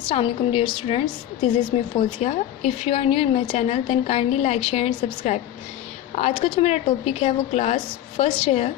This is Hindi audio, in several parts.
Assalamualaikum dear students, this is me Fozia. If you are new in my channel then kindly like, share and subscribe. आज का जो मेरा टॉपिक है वो क्लास फर्स्ट है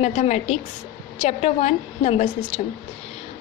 मैथमेटिक्स चैप्टर 1 नंबर सिस्टम।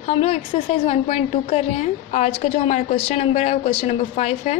हम लोग एक्सरसाइज 1.2 कर रहे हैं। आज का जो हमारा क्वेश्चन नंबर है वो क्वेश्चन नंबर 5 है।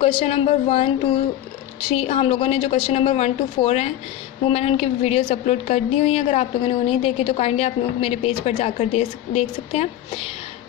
क्वेश्चन नंबर 1, 2, 3 हम लोगों ने जो क्वेश्चन नंबर 1 to 4 हैं वो मैंने उनकी वीडियोस अपलोड कर दी हुई हैं। अगर आप लोगों ने वो नहीं देखी तो काइंडली आप लोग मेरे पेज पर जाकर देख सकते हैं।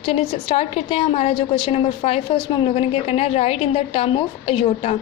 चलिए स्टार्ट करते हैं। हमारा जो क्वेश्चन नंबर 5 है उसमें हम लोगों ने क्या करना है, right in the term of iota.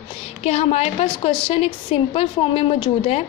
कि हमारे पास क्वेश्चन एक सिंपल फॉर्म में मौजूद है,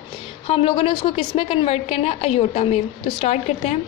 हम लोगों ने उसको किस में कन्वर्ट करना है, अयोटा में। तो स्टार्ट करते हैं।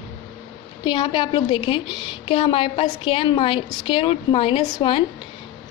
तो यहाँ पे आप लोग देखें कि हमारे पास क्या है, स्क्वायर रूट -1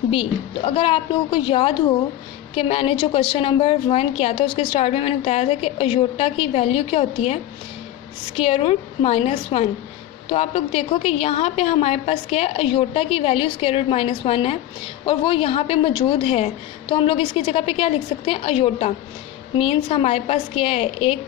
b। तो अगर आप लोगों को याद हो कि मैंने जो क्वेश्चन नंबर 1 किया था उसके स्टार्ट में मैंने बताया था कि अयोटा की वैल्यू क्या होती है, स्क्वायर रूट -1। तो आप लोग देखो कि यहाँ पे हमारे पास क्या है, अयोटा की वैल्यू स्क्वायर रूट -1 है और वो यहाँ पे मौजूद है। तो हम लोग इसकी जगह पे क्या लिख सकते हैं, अयोटा। मीन्स हमारे पास क्या है, एक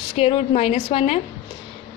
स्क्वायर रूट -1 है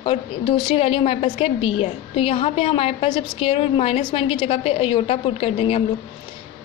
और दूसरी वैल्यू हमारे पास क्या है, b है। तो यहाँ पे हमारे पास जब स्क्वायर रूट -1 की जगह पे अयोटा पुट कर देंगे हम लोग,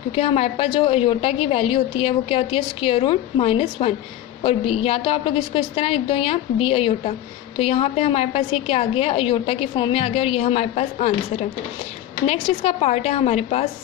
क्योंकि हमारे पास जो अयोटा की वैल्यू होती है वो क्या होती है, स्क्वायर रूट -1 और b। या तो आप लोग इसको इस तरह लिख दो, यहाँ b अयोटा। तो यहाँ पे हमारे पास ये क्या आ गया, अयोटा की फॉर्म में आ गया और ये हमारे पास आंसर है। नेक्स्ट इसका पार्ट है हमारे पास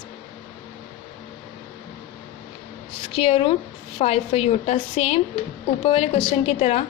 स्क्वायर रूट 5 अयोटा। सेम ऊपर वाले क्वेश्चन की तरह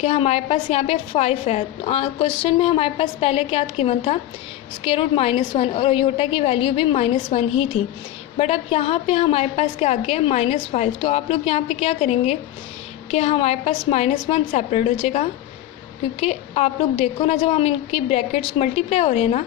कि हमारे पास यहाँ पे 5 है। क्वेश्चन में हमारे पास पहले क्या गिवन था, स्क्वायर रूट -1 और अयोटा की वैल्यू भी -1 ही थी। बट अब यहाँ पे हमारे पास क्या आ गया, -5। तो आप लोग यहाँ पे क्या करेंगे कि हमारे पास -1 सेपरेट हो जाएगा, क्योंकि आप लोग देखो ना, जब हम इनकी ब्रैकेट्स मल्टीप्लाई हो रहे हैं ना,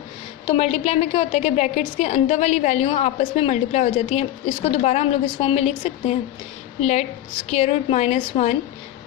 तो मल्टीप्लाई में क्या होता है कि ब्रैकेट्स के अंदर वाली वैल्यू आपस में मल्टीप्लाई हो जाती हैं। इसको दोबारा हम लोग इस फॉर्म में लिख सकते हैं, लेट स्क्वायर रूट -1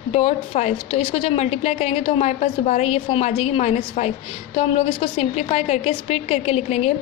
डॉट 5। तो इसको जब मल्टीप्लाई करेंगे तो हमारे पास दोबारा ये फॉर्म आ जाएगी -5। तो हम लोग इसको सिंप्लीफाई करके स्प्लिट करके लिख लेंगे,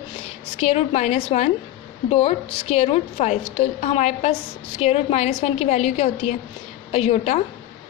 square root -1 dot square root 5। तो हमारे पास स्क्वायर रूट -1 की वैल्यू क्या होती है, अयोटा।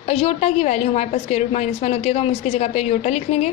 अयोटा की वैल्यू हमारे पास स्क्वायर रूट -1 होती है, तो हम इसकी जगह पे अयोटा लिख लेंगे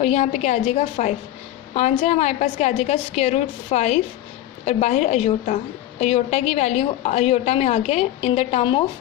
और यहाँ पे क्या आ जाएगा, 5। आंसर हमारे पास क्या आ जाएगा, स्क्वायर रूट 5 और बाहर अयोटा। अयोटा की वैल्यू अयोटा में आ गया in the term of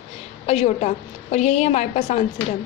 iota, और यही हमारे पास आंसर है।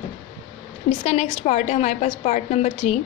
इसका नेक्स्ट पार्ट है हमारे पास part number 3,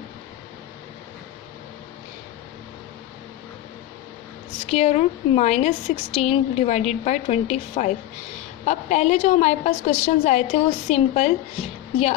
square root -16 divided by 25। अब पहले जो हमारे पास क्वेश्चंस आए थे वो सिंपल या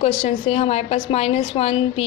क्वेश्चन से, हमारे पास -1 b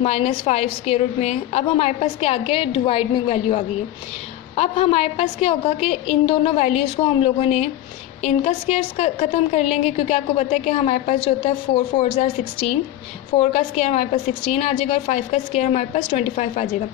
-5 स्क्वायर रूट में। अब हमारे पास क्या आ गया, डिवाइड में वैल्यू आ गई है। अब हमारे पास क्या होगा कि इन दोनों वैल्यूज़ को हम लोगों ने इनका स्क्वायर ख़त्म कर लेंगे, क्योंकि आपको पता है कि हमारे पास जो होता है 4 4s are 16, 4 का स्क्वायर हमारे पास 16 आ जाएगा और 5 का स्क्वायर हमारे पास 25 आ जाएगा।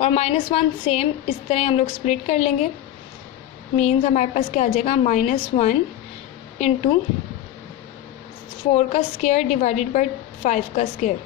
और -1 सेम इस तरह हम लोग स्प्लिट कर लेंगे। मीन्स हमारे पास क्या आ जाएगा, -1 इंटू 4 का स्क्वायर डिवाइडेड बाई 5 का स्क्वायर।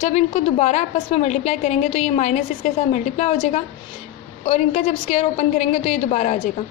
जब इनको दोबारा आपस में मल्टीप्लाई करेंगे तो ये माइनस इसके साथ मल्टीप्लाई हो जाएगा और इनका जब स्क्वायर ओपन करेंगे तो ये दोबारा आ जाएगा।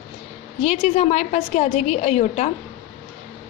ये चीज़ हमारे पास क्या आ जाएगी, अयोटा।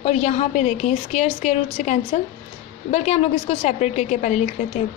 और यहाँ पे देखें स्क्वायर रूट से कैंसिल, बल्कि हम लोग इसको सेपरेट करके पहले लिख लेते हैं।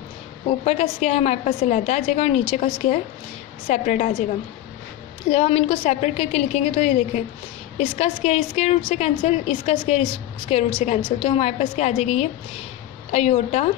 ऊपर का स्क्वायर हमारे पास अलग आ जाएगा और नीचे का स्क्वायर सेपरेट आ जाएगा। जब हम इनको सेपरेट करके लिखेंगे तो ये देखें, इसका स्क्वायर रूट से कैंसिल, इसका स्क्वायर रूट से कैंसिल। तो हमारे पास क्या आ जाएगी, ये अयोटा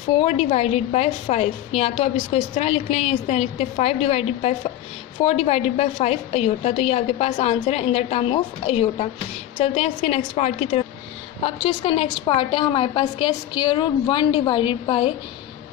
4 डिवाइडेड बाय 5। या तो आप इसको इस तरह लिख लें, इस तरह लिखते हैं 4 डिवाइडेड बाय 5 अयोटा। तो ये आपके पास आंसर है in the term of iota. चलते हैं इसके नेक्स्ट पार्ट की तरफ। अब जो इसका नेक्स्ट पार्ट है हमारे पास क्या है, square root 1 divided by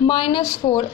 -4।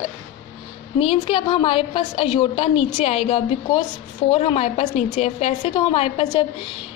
Means कि अब हमारे पास अयोटा नीचे आएगा, बिकॉज 4 हमारे पास नीचे है। वैसे तो हमारे पास जब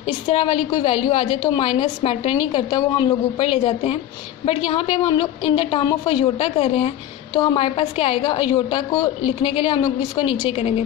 इस तरह वाली कोई वैल्यू आ जाए तो माइनस मैटर नहीं करता, वो हम लोग ऊपर ले जाते हैं। बट यहाँ पे अब हम लोग in the term of iota कर रहे हैं, तो हमारे पास क्या आएगा, अयोटा को लिखने के लिए हम लोग इसको नीचे करेंगे।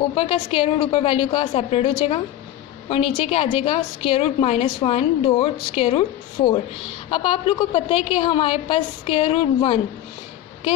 ऊपर का स्क्वायर रूट ऊपर वैल्यू का सेपरेट हो जाएगा और नीचे क्या आ जाएगा, square root -1 dot square root 4। अब आप लोग को पता है कि हमारे पास स्क्वायर रूट 1 के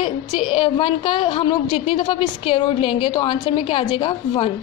1 का हम लोग जितनी दफ़ा भी स्क्वायर रूट लेंगे तो आंसर में क्या आ जाएगा, 1।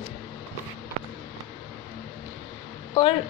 और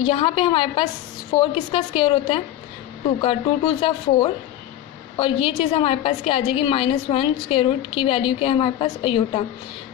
यहाँ पे हमारे पास 4 किसका स्क्वायर होता है, 2 का। 2 2 ज़ा 4 और ये चीज़ हमारे पास क्या आ जाएगी, -1 स्क्वायर रूट की वैल्यू क्या है हमारे पास, अयोटा।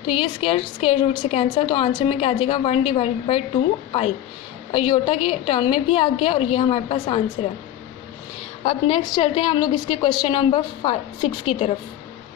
तो ये स्क्वायर रूट से कैंसिल, तो आंसर में क्या आ जाएगा 1/2i, और योटा के टर्म में भी आ गया और ये हमारे पास आंसर है। अब नेक्स्ट चलते हैं हम लोग इसके क्वेश्चन नंबर 6 की तरफ।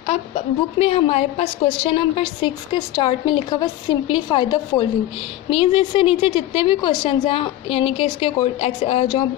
अब बुक में हमारे पास क्वेश्चन नंबर 6 के स्टार्ट में लिखा हुआ सिंप्लीफाई द फॉलोइंग, मीन्स इससे नीचे जितने भी क्वेश्चंस हैं, यानी कि इसके जो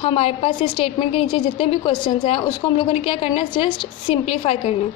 हमारे पास इस स्टेटमेंट के नीचे जितने भी क्वेश्चंस हैं उसको हम लोगों ने क्या करना है, जस्ट सिंप्लीफाई करना है।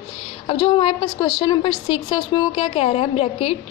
अब जो हमारे पास क्वेश्चन नंबर 6 है उसमें वो क्या कह रहा है, ब्रैकेट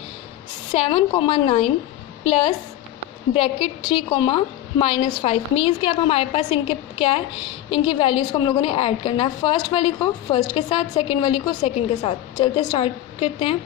7,9 प्लस ब्रैकेट 3,-5, मीन्स कि अब हमारे पास इनके क्या है, इनकी वैल्यूज़ को हम लोगों ने ऐड करना है, फर्स्ट वाली को फर्स्ट के साथ, सेकंड वाली को सेकंड के साथ। चलते स्टार्ट करते हैं।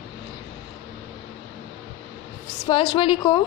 फर्स्ट वाली को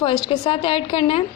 फर्स्ट के साथ ऐड करना है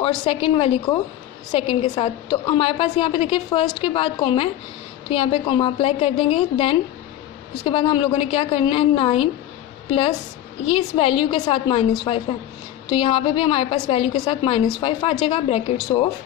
और सेकंड वाली को सेकंड के साथ। तो हमारे पास यहाँ पे देखिए फर्स्ट के बाद कॉमा है, तो यहाँ पे कॉमा अप्लाई कर देंगे। देन उसके बाद हम लोगों ने क्या करना है, 9 प्लस ये इस वैल्यू के साथ -5 है, तो यहाँ पे भी हमारे पास वैल्यू के साथ -5 आ जाएगा, ब्रैकेट्स ऑफ।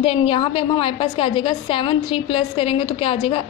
देन यहाँ पे अब हमारे पास क्या आ जाएगा, 7 3 प्लस करेंगे तो क्या आ जाएगा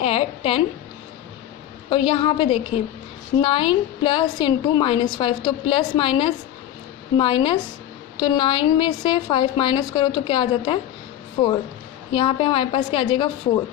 10, और यहाँ पे देखें 9 प्लस इंटू -5, तो प्लस माइनस माइनस, तो 9 में से 5 माइनस करो तो क्या आ जाता है 4। यहाँ पे हमारे पास क्या आ जाएगा 4,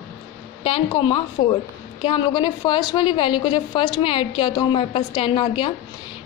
10,4। क्या हम लोगों ने फर्स्ट वाली वैल्यू को जब फर्स्ट में ऐड किया तो हमारे पास 10 आ गया,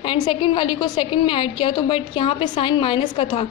एंड सेकंड वाली को सेकंड में ऐड किया तो बट यहाँ पे साइन माइनस का था।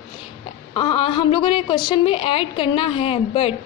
हम लोगों ने क्वेश्चन में ऐड करना है बट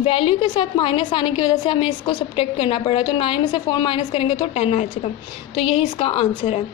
वैल्यू के साथ माइनस आने की वजह से हमें इसको सब्ट्रैक्ट करना पड़ा, तो 9 में से 4 माइनस करेंगे तो 10 आ जाएगा, तो यही इसका आंसर है।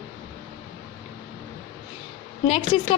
नेक्स्ट इसका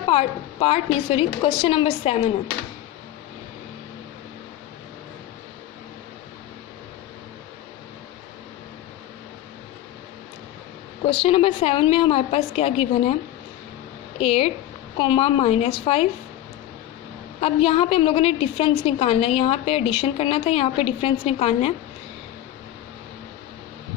क्वेश्चन नंबर 7 है। क्वेश्चन नंबर 7 में हमारे पास क्या गिवन है, 8, -5। अब यहाँ पे हम लोगों ने डिफरेंस निकालना है, यहाँ पे एडिशन करना था, यहाँ पे डिफरेंस निकालना है।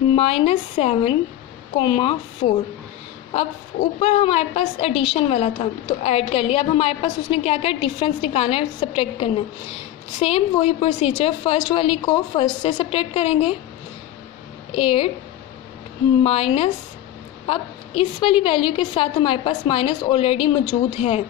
-7,4। अब ऊपर हमारे पास एडिशन वाला था तो ऐड कर लिया, अब हमारे पास उसने क्या किया, डिफरेंस निकालना है, सब्ट्रैक्ट करना है। सेम वही प्रोसीजर, फर्स्ट वाली को फर्स्ट से सब्ट्रैक्ट करेंगे, 8 माइनस, अब इस वाली वैल्यू के साथ हमारे पास माइनस ऑलरेडी मौजूद है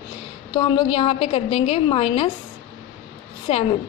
तो हम लोग यहाँ पे कर देंगे -7,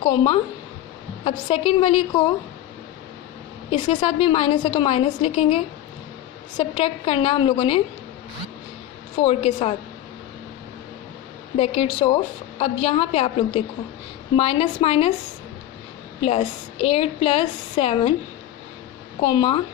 कोमा। अब सेकंड वाली को इसके साथ भी माइनस है तो माइनस लिखेंगे, सब्ट्रैक्ट करना हम लोगों ने 4 के साथ, ब्रैकेट्स ऑफ। अब यहाँ पे आप लोग देखो माइनस माइनस प्लस 8 + 7, कोमा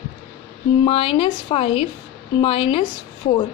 -5 -4।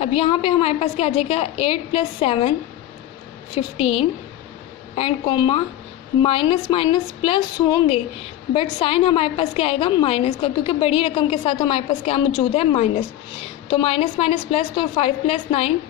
अब यहाँ पे हमारे पास क्या आ जाएगा, 8 + 7 15, and comma minus minus plus होंगे बट साइन हमारे पास क्या आएगा, माइनस का, क्योंकि बड़ी रकम के साथ हमारे पास क्या मौजूद है, माइनस। तो माइनस माइनस प्लस, तो 5 + 9,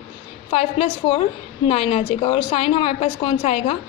5 + 4 9 आ जाएगा, और साइन हमारे पास कौन सा आएगा,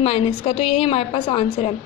माइनस का। तो यही हमारे पास आंसर है।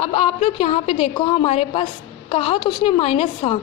अब आप लोग यहाँ पे देखो, हमारे पास कहा तो उसने माइनस था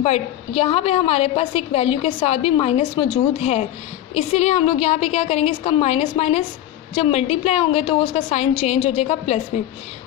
बट यहाँ पे हमारे पास एक वैल्यू के साथ भी माइनस मौजूद है, इसीलिए हम लोग यहाँ पे क्या करेंगे, इसका माइनस माइनस जब मल्टीप्लाई होंगे तो उसका साइन चेंज हो जाएगा प्लस में,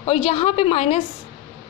और यहाँ पे माइनस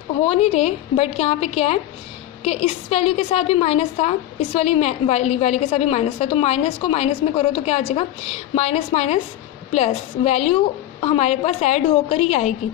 हो नहीं रहे बट यहाँ पे क्या है कि इस वैल्यू के साथ भी माइनस था, इस वाली वैल्यू के साथ भी माइनस था, तो माइनस को माइनस में करो तो क्या आ जाएगा, माइनस माइनस प्लस, वैल्यू हमारे पास ऐड होकर ही आएगी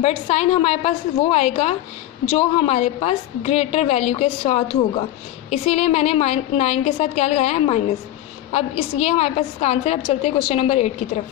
बट साइन हमारे पास वो आएगा जो हमारे पास ग्रेटर वैल्यू के साथ होगा, इसीलिए मैंने 9 के साथ क्या लगाया है, माइनस। अब ये हमारे पास इसका आंसर। अब चलते हैं क्वेश्चन नंबर 8 की तरफ।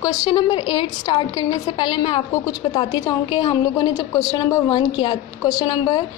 क्वेश्चन नंबर 8 स्टार्ट करने से पहले मैं आपको कुछ बताती चाहूँ कि हम लोगों ने जब क्वेश्चन नंबर 1 किया, क्वेश्चन नंबर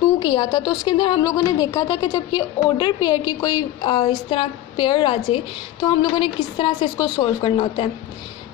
2 किया था, तो उसके अंदर हम लोगों ने देखा था कि जब ये ऑर्डर पेयर की कोई इस तरह पेयर आ जाए तो हम लोगों ने किस तरह से इसको सॉल्व करना होता है।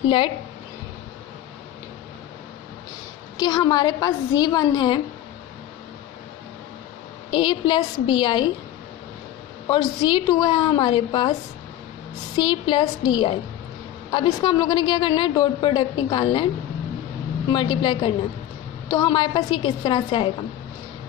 लेट कि हमारे पास Z1 है A + BI और Z2 है हमारे पास C + DI। अब इसका हम लोगों ने क्या करना है, डॉट प्रोडक्ट निकालना है, मल्टीप्लाई करना है, तो हमारे पास ये किस तरह से आएगा।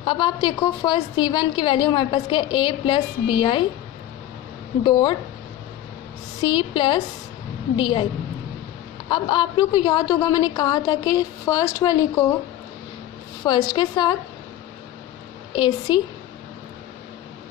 अब आप देखो फर्स्ट Z1 की वैल्यू हमारे पास क्या है, A + BI dot C + DI। अब आप लोग को याद होगा मैंने कहा था कि फर्स्ट वाली को फर्स्ट के साथ AC,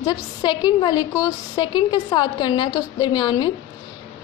जब सेकंड वाली को सेकंड के साथ करना है तो दरमियान में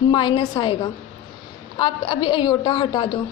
माइनस आएगा। आप अभी अयोटा हटा दो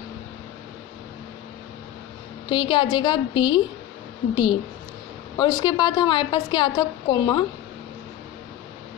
तो ये क्या आ जाएगा BD, और उसके बाद हमारे पास क्या था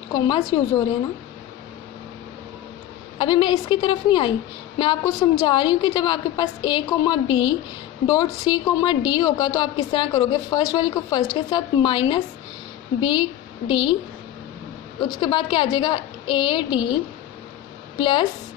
कोमास यूज़ हो रहे हैं ना। अभी मैं इसकी तरफ नहीं आई, मैं आपको समझा रही हूँ कि जब आपके पास A,B.C,D होगा तो आप किस तरह करोगे। फर्स्ट वाली को फर्स्ट के साथ माइनस BD, उसके बाद क्या आ जाएगा AD प्लस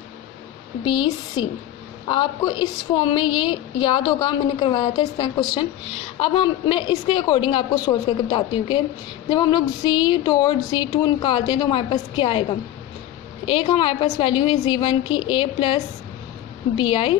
BC। आपको इस फॉर्म में ये याद होगा, मैंने करवाया था इस तरह क्वेश्चन। अब मैं इसके अकॉर्डिंग आपको सोल्व करके बताती हूँ कि जब हम लोग Z.Z2 निकालते हैं तो हमारे पास क्या आएगा। एक हमारे पास वैल्यू है Z1 की A प्लस BI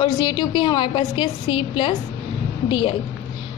और Z2 की हमारे पास क्या C प्लस DI।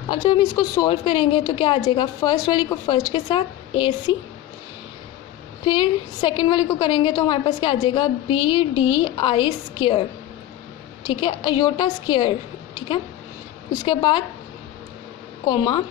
अब जब हम इसको सोल्व करेंगे तो क्या आ जाएगा, फर्स्ट वाली को फर्स्ट के साथ AC, फिर सेकंड वाली को करेंगे तो हमारे पास क्या आ जाएगा BDI स्क्वायर, ठीक है, अयोटा स्क्वायर, ठीक है। उसके बाद कोमा,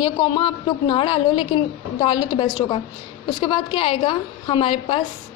ये कोमा आप लोग ना डालो लेकिन डालो तो बेस्ट होगा। उसके बाद क्या आएगा हमारे पास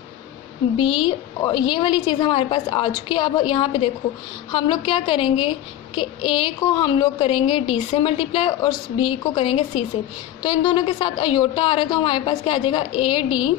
B, और ये वाली चीज़ हमारे पास आ चुकी है। अब यहाँ पे देखो हम लोग क्या करेंगे कि A को हम लोग करेंगे D से मल्टीप्लाई और B को करेंगे C से, तो इन दोनों के साथ अयोटा आ रहा है तो हमारे पास क्या आ जाएगा AD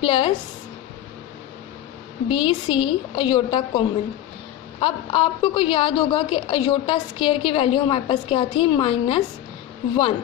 plus BC iota common. अब आप लोग को याद होगा कि अयोटा स्क्वायर की वैल्यू हमारे पास क्या थी -1।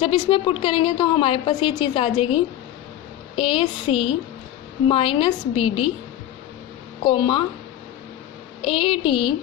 जब इसमें पुट करेंगे तो हमारे पास ये चीज़ आ जाएगी AC minus BD comma AD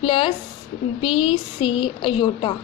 plus BC iota.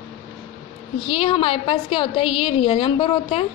ये हमारे पास क्या होता है, ये रियल नंबर होता है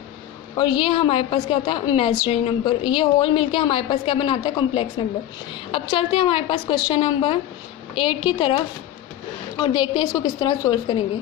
और ये हमारे पास क्या होता है इमेजिनरी नंबर। ये होल मिलके हमारे पास क्या बनाता है कॉम्प्लेक्स नंबर। अब चलते हैं हमारे पास क्वेश्चन नंबर 8 की तरफ और देखते हैं इसको किस तरह सोल्व करेंगे।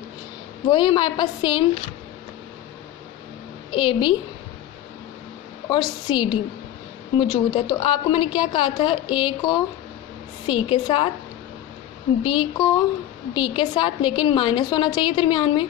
वही हमारे पास सेम AB और CD मौजूद है। तो आपको मैंने क्या कहा था, A को C के साथ, B को D के साथ, लेकिन माइनस होना चाहिए दरमियान में।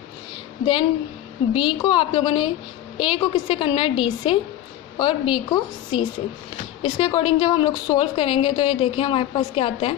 देन B को आप लोगों ने A को किससे करना है D से और B को C से। इसके अकॉर्डिंग जब हम लोग सोल्व करेंगे तो ये देखिए हमारे पास क्या आता है,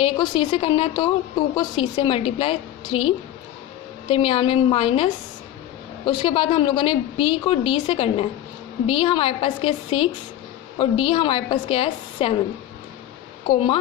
A को C से करना है तो 2 को C से मल्टीप्लाई 3, दरमियान में माइनस। उसके बाद हम लोगों ने B को D से करना है, B हमारे पास क्या 6 और D हमारे पास क्या है 7 कोमा,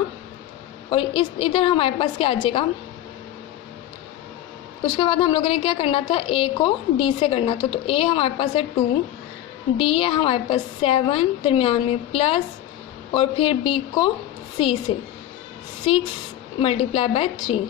और इस इधर हमारे पास क्या आ जाएगा। उसके बाद हम लोगों ने क्या करना था, A को D से करना था, तो A हमारे पास है 2, D है हमारे पास 7, दरमियान में प्लस, और फिर B को C से 6 मल्टीप्लाई बाय 3।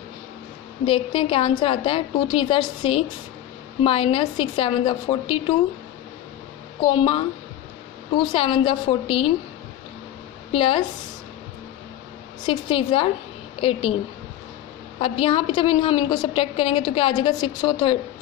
देखते हैं क्या आंसर आता है। 2 3 ज़ा 6 माइनस 6 7 ज़ा 42 कोमा 2 7 ज़ा 14 प्लस 6 3 ज़ा 18। अब यहाँ पे जब हम इनको सब्ट्रैक्ट करेंगे तो क्या आ जाएगा, 6 और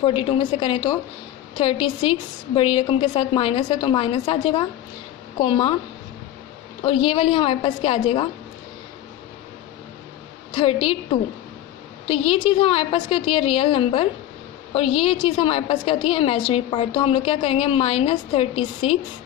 42 में से करें तो 36, बड़ी रकम के साथ माइनस है तो माइनस आ जाएगा कोमा, और ये वाली हमारे पास क्या आ जाएगा 32। तो ये चीज़ हमारे पास क्या होती है रियल नंबर, और ये चीज़ हमारे पास क्या होती है इमेजिनरी पार्ट। तो हम लोग क्या करेंगे -36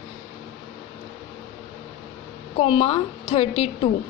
कोमा 32,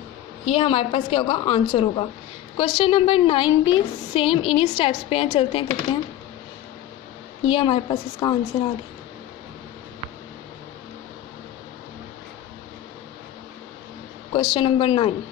ये हमारे पास क्या होगा आंसर होगा। क्वेश्चन नंबर 9 भी सेम इन्हीं स्टेप्स पे हैं, चलते हैं करते हैं। ये हमारे पास इसका आंसर आ गया। क्वेश्चन नंबर 9,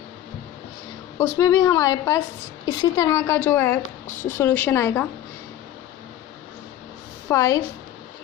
उसमें भी हमारे पास इसी तरह का जो है सॉल्यूशन आएगा। 5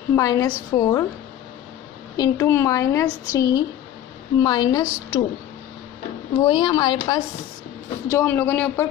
- 4 इंटू -3 -2, वही हमारे पास जो हम लोगों ने ऊपर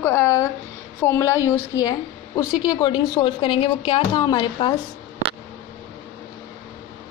फॉर्मूला यूज़ किया है उसी के अकॉर्डिंग सोल्व करेंगे। वो क्या था हमारे पास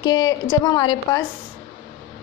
कि जब हमारे पास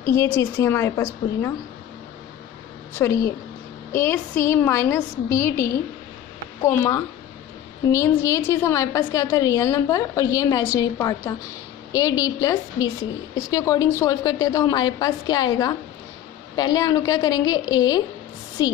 ये चीज़ थी हमारे पास पूरी ना, सॉरी ये AC minus BD comma means ये चीज़ हमारे पास क्या था रियल नंबर और ये इमेजिनरी पार्ट था AD प्लस BC। इसके अकॉर्डिंग सोल्व करते हैं तो हमारे पास क्या आएगा पहले हम लोग क्या करेंगे, ए सी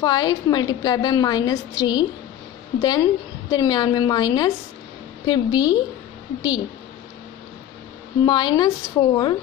5 मल्टीप्लाई बाय -3, देन दरमियान में माइनस, फिर बी डी -4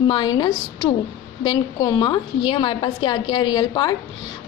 -2 देन कोमा, ये हमारे पास क्या आ गया, रियल पार्ट।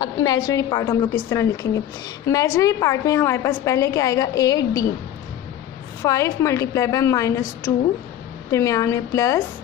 अब इमेजिनरी पार्ट हम लोग किस तरह लिखेंगे, इमेजिनरी पार्ट में हमारे पास पहले क्या आएगा, ए डी 5 मल्टीप्लाई बाय -2 दरमियान में प्लस,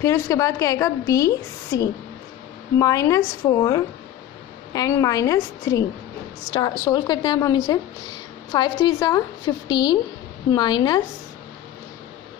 फिर उसके बाद क्या आएगा, बी सी -4 एंड -3। सोल्व करते हैं अब हम इसे। 5 3 15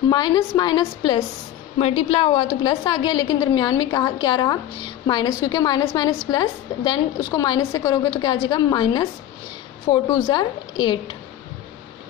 माइनस प्लस, मल्टीप्लाई हुआ तो प्लस आ गया, लेकिन दरमियान में क्या रहा, माइनस, क्योंकि माइनस माइनस प्लस, देन उसको माइनस से करोगे तो क्या आ जाएगा, -4 2 8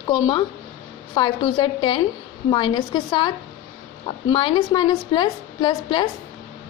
कोमा 5 2 10 माइनस के साथ minus minus plus plus plus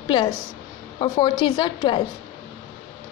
plus और 4 3 12,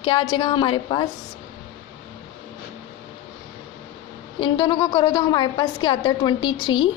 क्या आ जाएगा हमारे पास, इन दोनों को करो तो हमारे पास क्या आता है, 23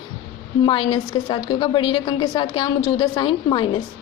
माइनस के साथ, क्योंकि बड़ी रकम के साथ क्या मौजूद है, साइन माइनस,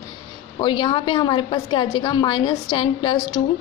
और यहाँ पे हमारे पास क्या आ जाएगा, -10 + 2,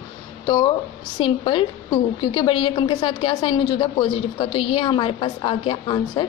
तो सिंपल 2, क्योंकि बड़ी रकम के साथ क्या साइन मौजूद है, पॉजिटिव का। तो ये हमारे पास आ गया आंसर।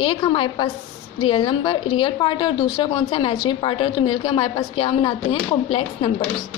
एक हमारे पास रियल पार्ट है और दूसरा कौन सा, इमेजिनरी पार्ट है, तो मिलकर हमारे पास क्या बनाते हैं, कॉम्प्लेक्स नंबर्स।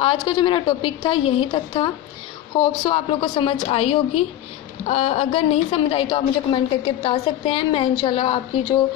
आज का जो मेरा टॉपिक था यहीं तक था। होप सो आप लोग को समझ आई होगी। अगर नहीं समझ आई तो आप मुझे कमेंट करके बता सकते हैं। मैं इंशाल्लाह आपकी जो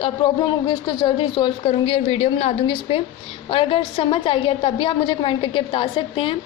प्रॉब्लम होगी उसको जल्द रिजॉल्व करूँगी और वीडियो बना दूँगी उस पर। और अगर समझ आई है तब भी आप मुझे कमेंट करके बता सकते हैं।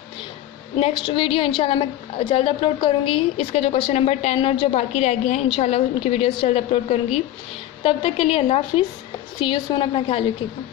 नेक्स्ट वीडियो इंशाल्लाह मैं जल्द अपलोड करूँगी। इसका जो क्वेश्चन नंबर 10 और जो बाकी रह गए हैं इंशाल्लाह उनकी वीडियोस जल्द अपलोड करूँगी। तब तक के लिए अल्लाह हाफिज़, सी यू सून, अपना ख्याल रखिएगा।